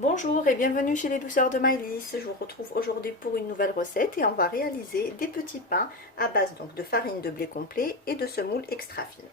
Bonjour et bienvenue chez les douceurs de Maëlys. Je vous retrouve aujourd'hui pour une nouvelle recette et on va réaliser des petits pains à base donc de farine de blé complet et de semoule extra fine.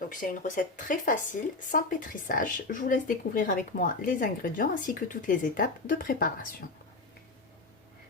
Donc c'est une recette très facile, sans pétrissage. Je vous laisse découvrir avec moi les ingrédients ainsi que toutes les étapes de préparation.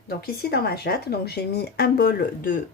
Donc ici dans ma jatte, donc j'ai mis un bol de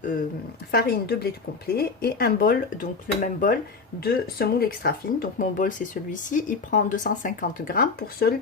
farine de blé complet et un bol, donc le même bol de semoule extra fine. Donc mon bol c'est celui-ci, il prend 250 grammes pour ceux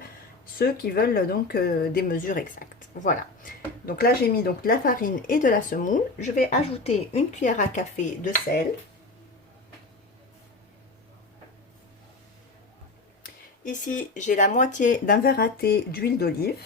qui veulent donc des mesures exactes. Voilà. Donc là j'ai mis donc de la farine et de la semoule. Je vais ajouter une cuillère à café de sel. Ici j'ai la moitié d'un verre à thé d'huile d'olive.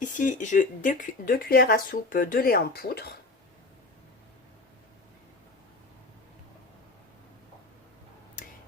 Ici, j'ai 2 cuillères à soupe de lait en poudre.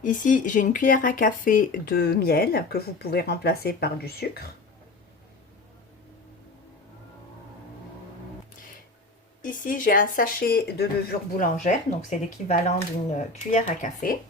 Ici, j'ai une cuillère à café de miel que vous pouvez remplacer par du sucre. Ici, j'ai un sachet de levure boulangère, donc c'est l'équivalent d'une cuillère à café.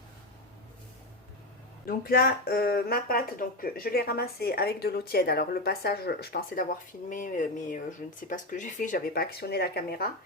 Donc là, ma pâte, donc je l'ai ramassée avec de l'eau tiède. Alors le passage, je pensais l'avoir filmé, mais je ne sais pas ce que j'ai fait, j'avais pas actionné la caméra.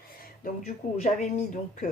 Donc du coup, j'avais mis donc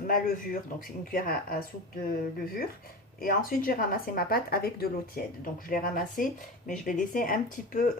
ma levure, donc c'est une cuillère à soupe de levure. Et ensuite, j'ai ramassé ma pâte avec de l'eau tiède. Donc je l'ai ramassée, mais je l'ai laissée un petit peu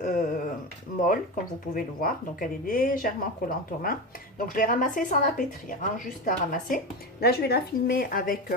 molle, comme vous pouvez le voir. Donc elle est légèrement collante aux mains. Donc je l'ai ramassée sans la pétrir, hein, juste à ramasser. Là, je vais la filmer avec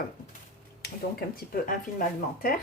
donc un petit peu un film alimentaire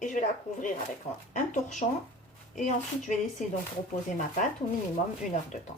et je vais la couvrir avec un torchon et ensuite je vais laisser donc reposer ma pâte au minimum 1 heure de temps.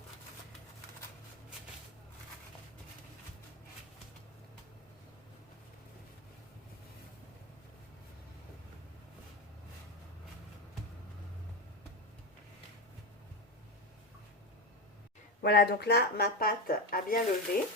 Voilà, donc là ma pâte a bien levé,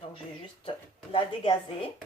donc je vais juste la dégazer.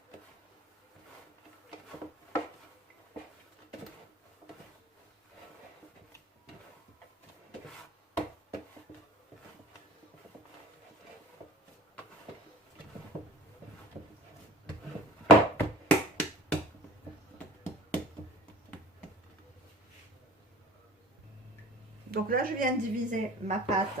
Donc là je viens de diviser ma pâte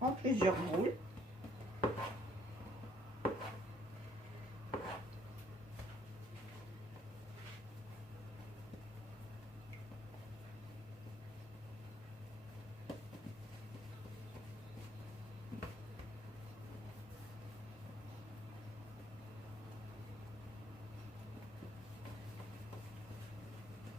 en plusieurs boules.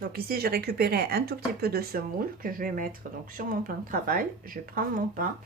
Donc ici j'ai récupéré un tout petit peu de semoule que je vais mettre donc sur mon plan de travail. Je vais prendre mon pain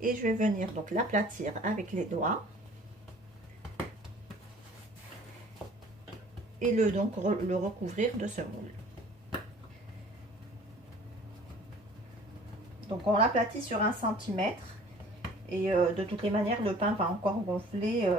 et je vais venir donc l'aplatir avec les doigts et le recouvrir de semoule. Donc on l'aplatit sur 1 cm et de toutes les manières le pain va encore gonfler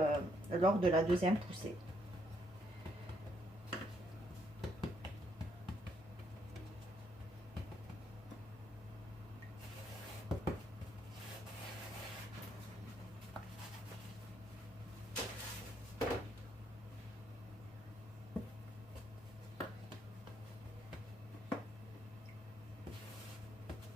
lors de la deuxième poussée.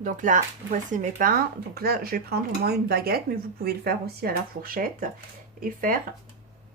Donc là, voici mes pains. Donc là, je vais prendre au moins une baguette, mais vous pouvez le faire aussi à la fourchette et faire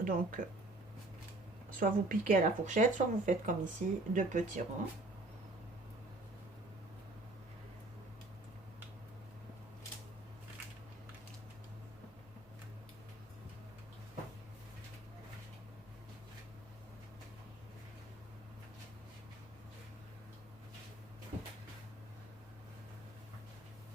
donc soit vous piquez à la fourchette, soit vous faites comme ici, de petits ronds.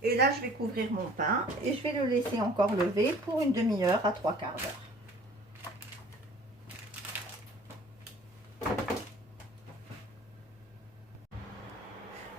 Et là, je vais couvrir mon pain et je vais le laisser encore lever pour une demi-heure à 3/4 d'heure.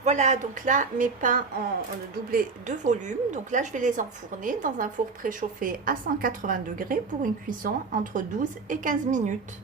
Voilà, donc là, mes pains ont doublé de volume. Donc là, je vais les enfourner dans un four préchauffé à 180 degrés pour une cuisson entre 12 et 15 minutes.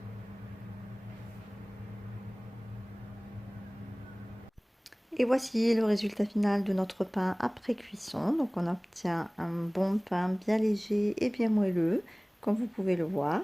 Et voici le résultat final de notre pain après cuisson. Donc on obtient un bon pain bien léger et bien moelleux, comme vous pouvez le voir.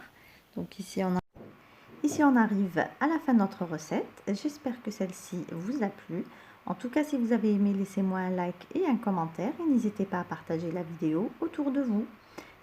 Donc ici on arrive à la fin de notre recette. J'espère que celle-ci vous a plu. En tout cas, si vous avez aimé, laissez-moi un like et un commentaire. Et n'hésitez pas à partager la vidéo autour de vous.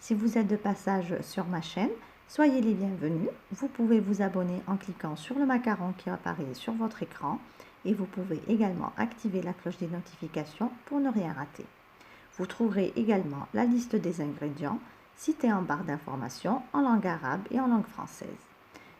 Si vous êtes de passage sur ma chaîne, soyez les bienvenus. Vous pouvez vous abonner en cliquant sur le macaron qui apparaît sur votre écran. Et vous pouvez également activer la cloche des notifications pour ne rien rater. Vous trouverez également la liste des ingrédients cités en barre d'informations en langue arabe et en langue française.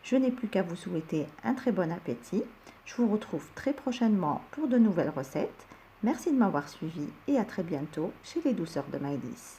Je n'ai plus qu'à vous souhaiter un très bon appétit. Je vous retrouve très prochainement pour de nouvelles recettes. Merci de m'avoir suivi et à très bientôt chez les Douceurs de Maëlys.